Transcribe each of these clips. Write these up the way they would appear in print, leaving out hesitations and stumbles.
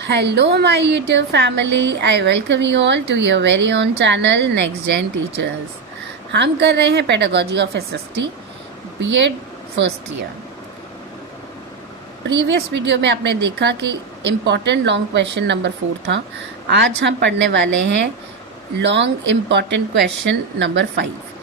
Hello, my YouTube family. I welcome you all to your very own channel Next Gen Teachers. हम कर रहे हैं pedagogy of SST BEd first year. Previous video में आपने देखा कि इम्पॉर्टेंट लॉन्ग क्वेश्चन नंबर 4 था। आज हम पढ़ने वाले हैं लॉन्ग इम्पॉर्टेंट क्वेश्चन नंबर 5।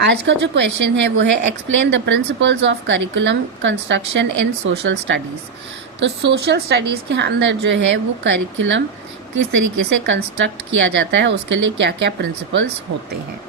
आज का जो क्वेश्चन है वो है explain the principles of curriculum construction in social studies. तो सोशल स्टडीज़ के अंदर जो है वो करिकुलम किस तरीके से कंस्ट्रक्ट किया जाता है, उसके लिए क्या क्या प्रिंसिपल्स होते हैं।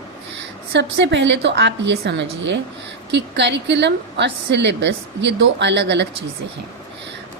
सबसे पहले तो आप ये समझिए कि करिकुलम और सिलेबस ये दो अलग अलग चीज़ें हैं।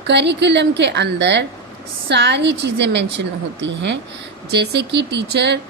करिकुलम के अंदर सारी चीज़ें मेंशन होती हैं, जैसे कि टीचर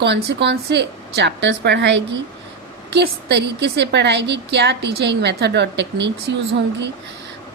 कौन से चैप्टर्स पढ़ाएगी, किस तरीके से पढ़ाएगी, क्या टीचिंग मेथड और टेक्निक्स यूज़ होंगी,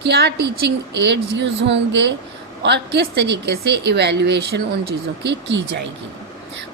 क्या टीचिंग एड्स यूज़ होंगे और किस तरीके से इवैल्यूएशन उन चीज़ों की जाएगी।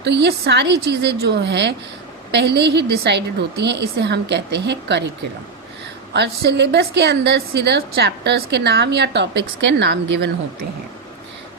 तो ये सारी चीज़ें जो हैं पहले ही डिसाइडेड होती हैं, इसे हम कहते हैं करिकुलम। और सिलेबस के अंदर सिर्फ चैप्टर्स के नाम या टॉपिक्स के नाम गिवन होते हैं,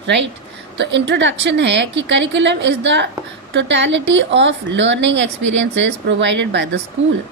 राइट। तो इंट्रोडक्शन है कि curriculum is the totality of learning experiences provided by the school.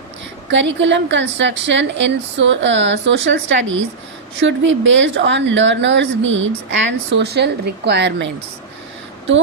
Curriculum construction in social studies should be based on learners' needs and social requirements. तो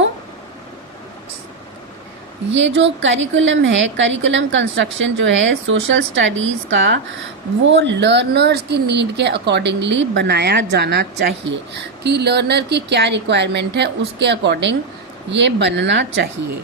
ये जो करिकुलम है, करिकुलम कंस्ट्रक्शन जो है सोशल स्टडीज़ का, वो लर्नर्स की need के अकॉर्डिंगली बनाया जाना चाहिए कि लर्नर की क्या रिक्वायरमेंट है, उसके अकॉर्डिंग ये बनना चाहिए।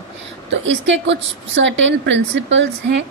तो इसके कुछ सर्टेन प्रिंसिपल्स हैं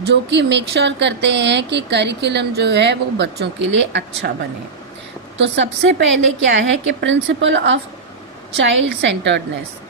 जो कि मेक श्योर करते हैं कि करिकुलम जो है वो बच्चों के लिए अच्छा बने। तो सबसे पहले क्या है कि principle of child centredness.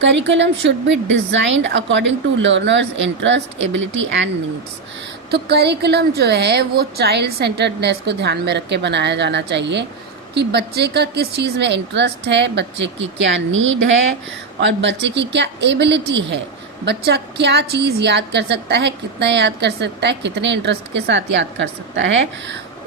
Curriculum should be designed according to learners interest, ability and needs. तो करिकुलम जो है वो चाइल्ड सेंटर्डनेस को ध्यान में रख के बनाया जाना चाहिए कि बच्चे का किस चीज़ में इंटरेस्ट है, बच्चे की क्या नीड है और बच्चे की क्या एबिलिटी है, बच्चा क्या चीज़ याद कर सकता है, कितना याद कर सकता है, कितने इंटरेस्ट के साथ याद कर सकता है,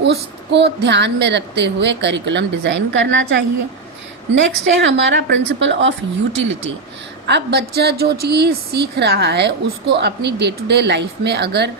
उसको ध्यान में रखते हुए करिकुलम डिज़ाइन करना चाहिए। नेक्स्ट है हमारा प्रिंसिपल ऑफ यूटिलिटी। अब बच्चा जो चीज़ सीख रहा है उसको अपनी डे टू डे लाइफ में अगर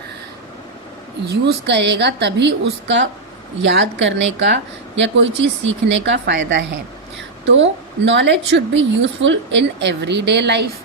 यूज़ करेगा तभी उसका याद करने का या कोई चीज़ सीखने का फ़ायदा है। तो knowledge should be useful in everyday life.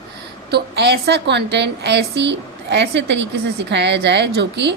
तो ऐसा कंटेंट ऐसे तरीके से सिखाया जाए जो कि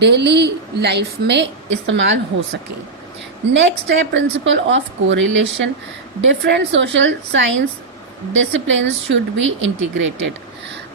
डेली लाइफ में इस्तेमाल हो सके। नेक्स्ट है principle of correlation. Different social science disciplines should be integrated.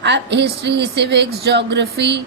अब हिस्ट्री, सिविक्स, ज्योग्राफी,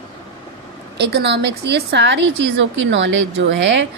इकोनॉमिक्स, ये सारी चीज़ों की नॉलेज जो है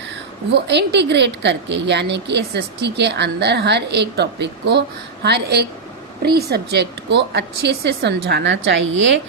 वो इंटीग्रेट करके, यानी कि एसएसटी के अंदर हर एक टॉपिक को, हर एक प्री सब्जेक्ट को अच्छे से समझाना चाहिए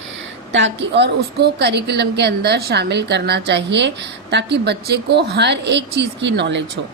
ताकि, और उसको करिकुलम के अंदर शामिल करना चाहिए ताकि बच्चे को हर एक चीज़ की नॉलेज हो,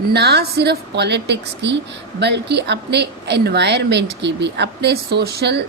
ना सिर्फ पॉलिटिक्स की बल्कि अपने एनवायरनमेंट की भी, अपने सोशल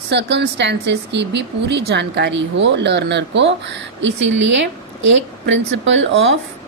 सर्कमस्टेंसेस की भी पूरी जानकारी हो लर्नर को। इसीलिए एक प्रिंसिपल ऑफ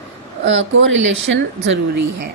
कोरिलेशन ज़रूरी है।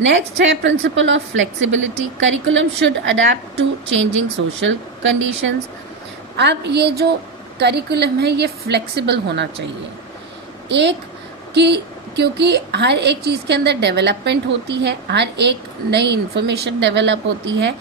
नेक्स्ट है principle of flexibility. Curriculum should adapt to changing social conditions. अब ये जो करिकुलम है ये फ्लेक्सिबल होना चाहिए, एक कि क्योंकि हर एक चीज़ के अंदर डेवलपमेंट होती है, हर एक नई इन्फॉर्मेशन डेवलप होती है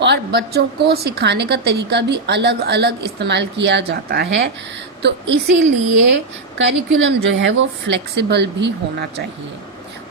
और बच्चों को सिखाने का तरीका भी अलग अलग इस्तेमाल किया जाता है। तो इसीलिए करिकुलम जो है वो फ्लेक्सिबल भी होना चाहिए,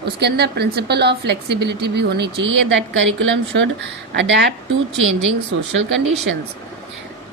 उसके अंदर प्रिंसिपल ऑफ फ्लेक्सिबिलिटी भी होनी चाहिए, that curriculum should adapt to changing social conditions.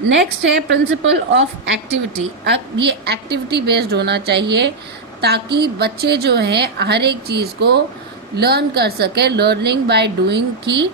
Next है प्रिंसिपल ऑफ एक्टिविटी। अब ये एक्टिविटी बेस्ड होना चाहिए ताकि बच्चे जो हैं हर एक चीज़ को लर्न कर सके, लर्निंग बाय डूइंग की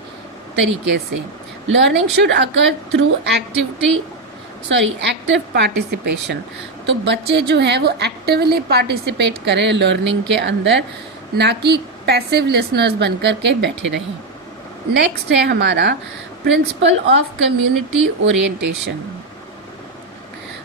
तरीके से। Learning should occur through active participation. तो बच्चे जो हैं वो एक्टिवली पार्टिसिपेट करें लर्निंग के अंदर, ना कि पैसिव लिसनर्स बनकर के बैठे रहें। नेक्स्ट है हमारा principle of community orientation.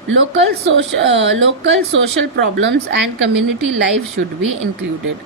Local social problems and community life should be included.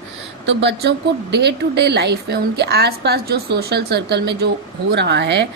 तो बच्चों को डे टू डे लाइफ में उनके आसपास जो सोशल सर्कल में जो हो रहा है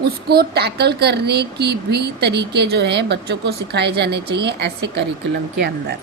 उसको टैकल करने की भी तरीके जो हैं बच्चों को सिखाए जाने चाहिए ऐसे करिकुलम के अंदर।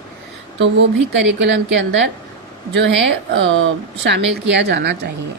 तो वो भी करिकुलम के अंदर जो है शामिल किया जाना चाहिए।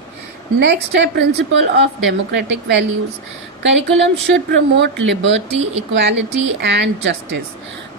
नेक्स्ट है principle of democratic values. Curriculum should promote liberty, equality and justice.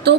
तो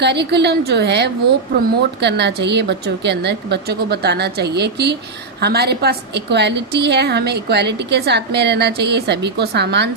करिकुलम जो है वो प्रमोट करना चाहिए बच्चों के अंदर, बच्चों को बताना चाहिए कि हमारे पास इक्वालिटी है, हमें इक्वालिटी के साथ में रहना चाहिए, सभी को सामान्य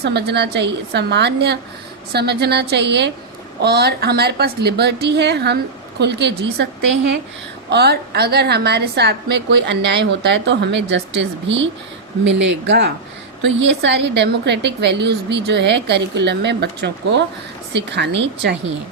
समझना चाहिए और हमारे पास लिबर्टी है, हम खुल के जी सकते हैं और अगर हमारे साथ में कोई अन्याय होता है तो हमें जस्टिस भी मिलेगा। तो ये सारी डेमोक्रेटिक वैल्यूज़ भी जो है करिकुलम में बच्चों को सिखानी चाहिए।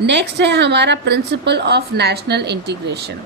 नेक्स्ट है हमारा प्रिंसिपल ऑफ नेशनल इंटीग्रेशन।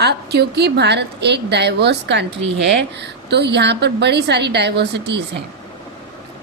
अब क्योंकि भारत एक डाइवर्स कंट्री है तो यहाँ पर बड़ी सारी डाइवर्सिटीज़ हैं,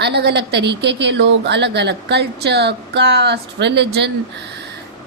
अलग अलग तरीके के लोग, अलग अलग कल्चर, कास्ट, रिलीजन,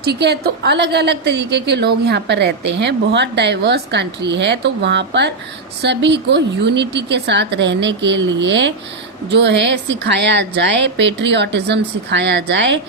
ठीक है, तो अलग अलग तरीके के लोग यहाँ पर रहते हैं। बहुत डाइवर्स कंट्री है तो वहाँ पर सभी को यूनिटी के साथ रहने के लिए जो है सिखाया जाए, पेट्रियोटिज्म सिखाया जाए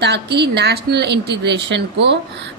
ताकि नेशनल इंटीग्रेशन को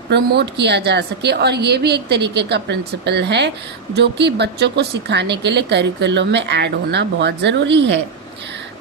प्रमोट किया जा सके। और ये भी एक तरीके का प्रिंसिपल है जो कि बच्चों को सिखाने के लिए करिकुलम में ऐड होना बहुत ज़रूरी है।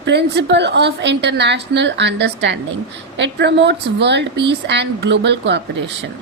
Principle of international understanding. It promotes world peace and global cooperation.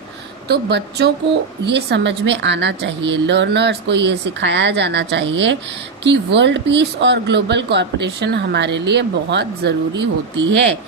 तो बच्चों को ये समझ में आना चाहिए, लर्नर्स को ये सिखाया जाना चाहिए कि वर्ल्ड पीस और ग्लोबल कोऑपरेशन हमारे लिए बहुत ज़रूरी होती है।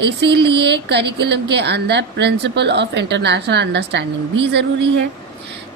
इसीलिए करिकुलम के अंदर प्रिंसिपल ऑफ इंटरनेशनल अंडरस्टैंडिंग भी ज़रूरी है।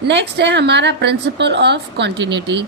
नेक्स्ट है हमारा principle of continuity.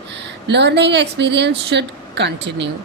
Learning experience should continue.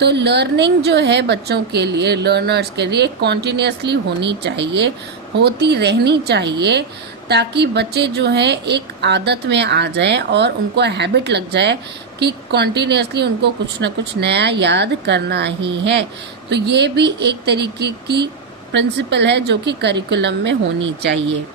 तो लर्निंग जो है बच्चों के लिए, लर्नर्स के लिए कॉन्टिन्यूसली होनी चाहिए, होती रहनी चाहिए ताकि बच्चे जो है एक आदत में आ जाए और उनको हैबिट लग जाए कि कॉन्टिन्यूसली उनको कुछ ना कुछ नया याद करना ही है। तो ये भी एक तरीके की प्रिंसिपल है जो कि करिकुलम में होनी चाहिए।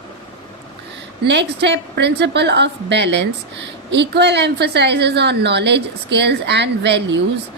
नेक्स्ट है principle of balance. Equal emphasises on knowledge, skills and values.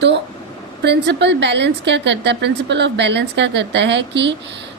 तो प्रिंसिपल बैलेंस क्या करता है, प्रिंसिपल ऑफ बैलेंस क्या करता है कि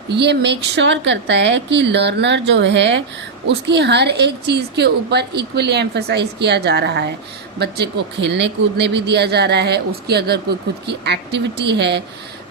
ये मेक श्योर करता है कि लर्नर जो है उसकी हर एक चीज़ के ऊपर इक्वली एम्फसाइज किया जा रहा है। बच्चे को खेलने कूदने भी दिया जा रहा है, उसकी अगर कोई खुद की एक्टिविटी है,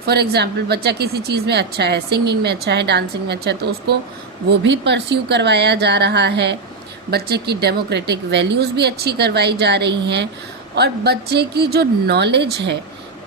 फॉर एग्जाम्पल बच्चा किसी चीज़ में अच्छा है, सिंगिंग में अच्छा है, डांसिंग में अच्छा है, तो उसको वो भी परस्यू करवाया जा रहा है। बच्चे की डेमोक्रेटिक वैल्यूज़ भी अच्छी करवाई जा रही हैं और बच्चे की जो नॉलेज है,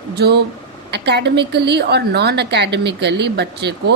जो एकेडमिकली और नॉन एकेडमिकली बच्चे को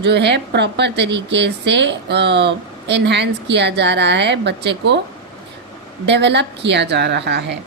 जो है प्रॉपर तरीके से एनहांस किया जा रहा है, बच्चे को डेवलप किया जा रहा है।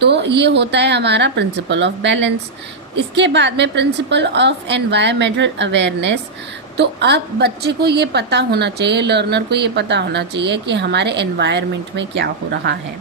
तो ये होता है हमारा प्रिंसिपल ऑफ बैलेंस। इसके बाद में प्रिंसिपल ऑफ एनवायरमेंटल अवेयरनेस। तो अब बच्चे को ये पता होना चाहिए, लर्नर को ये पता होना चाहिए कि हमारे एनवायरनमेंट में क्या हो रहा है।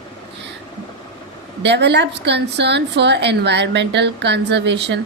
Develops concern for environmental conservation.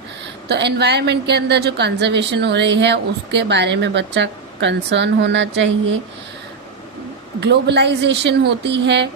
तो एनवायरनमेंट के अंदर जो कंजर्वेशन हो रही है उसके बारे में बच्चा कंसर्न होना चाहिए। ग्लोबलाइजेशन होती है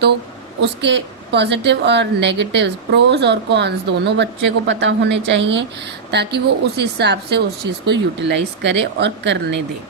तो उसके पॉजिटिव और नेगेटिव्स, प्रोज और कॉन्स दोनों बच्चे को पता होने चाहिए ताकि वो उस हिसाब से उस चीज़ को यूटिलाइज करे और करने दे।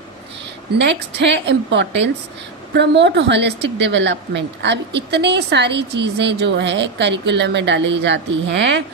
नेक्स्ट है इम्पोर्टेंस, प्रमोट होलिस्टिक डेवलपमेंट। अब इतने सारी चीज़ें जो है करिकुलम में डाली जाती हैं,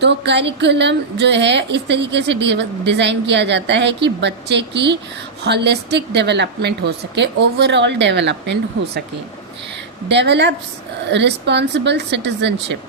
तो करिकुलम जो है इस तरीके से डिज़ाइन किया जाता है कि बच्चे की होलिस्टिक डेवलपमेंट हो सके, ओवरऑल डेवलपमेंट हो सके। Develops responsible citizenship.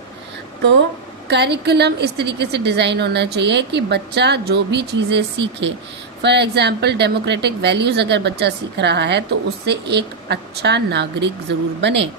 तो करिकुलम इस तरीके से डिज़ाइन होना चाहिए कि बच्चा जो भी चीज़ें सीखे, फॉर एग्जाम्पल डेमोक्रेटिक वैल्यूज़ अगर बच्चा सीख रहा है तो उससे एक अच्छा नागरिक ज़रूर बने।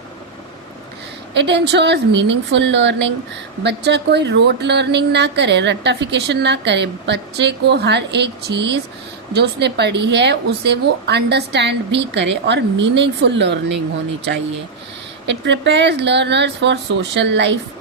It ensures meaningful learning. बच्चा कोई रोट लर्निंग ना करे, रट्टाफिकेशन ना करे, बच्चे को हर एक चीज़ जो उसने पढ़ी है उसे वो अंडरस्टैंड भी करे और मीनिंगफुल लर्निंग होनी चाहिए। It prepares learners for social life.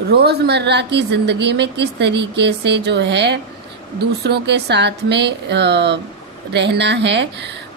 रोज़मर्रा की ज़िंदगी में किस तरीके से जो है दूसरों के साथ में रहना है,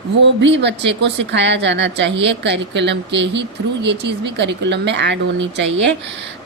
वो भी बच्चे को सिखाया जाना चाहिए करिकुलम के ही थ्रू। ये चीज़ भी करिकुलम में ऐड होनी चाहिए,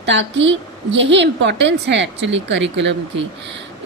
ताकि यही इम्पोर्टेंस है एक्चुअली करिकुलम की।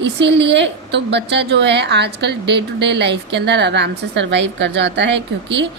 इसीलिए तो बच्चा जो है आजकल डे टू डे लाइफ के अंदर आराम से सरवाइव कर जाता है, क्योंकि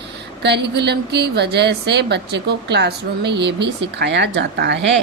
करिकुलम की वजह से बच्चे को क्लासरूम में ये भी सिखाया जाता है,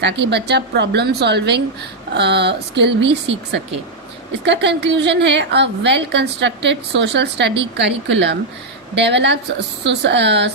ताकि बच्चा प्रॉब्लम सॉल्विंग स्किल भी सीख सके। इसका कंक्लूजन है, a well constructed social study curriculum develops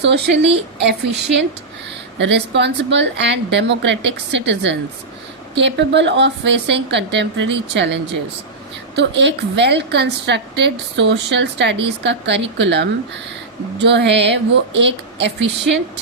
socially efficient, responsible and democratic citizens capable of facing contemporary challenges. तो एक वेल कंस्ट्रक्टेड सोशल स्टडीज का करिकुलम जो है वो एक एफिशिएंट,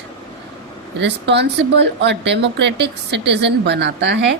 रिस्पॉन्सिबल और डेमोक्रेटिक सिटीजन बनाता है,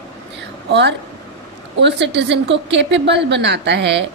और उस सिटीजन को केपेबल बनाता है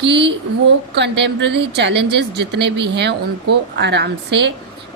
कि वो कंटेम्प्रेरी चैलेंजेस जितने भी हैं उनको आराम से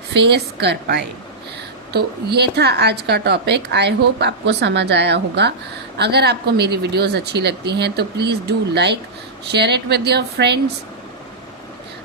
फेस कर पाए। तो ये था आज का टॉपिक। आई होप आपको समझ आया होगा। अगर आपको मेरी वीडियोस अच्छी लगती हैं तो please do like, share it with your friends.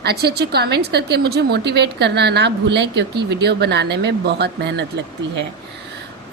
अच्छे अच्छे कमेंट्स करके मुझे मोटिवेट करना ना भूलें, क्योंकि वीडियो बनाने में बहुत मेहनत लगती है।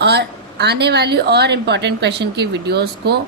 और आने वाली और इम्पॉर्टेंट क्वेश्चन की वीडियोस को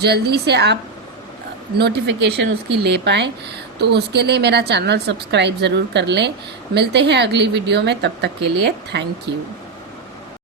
जल्दी से आप नोटिफिकेशन उसकी ले पाएँ, तो उसके लिए मेरा चैनल सब्सक्राइब ज़रूर कर लें। मिलते हैं अगली वीडियो में, तब तक के लिए थैंक यू।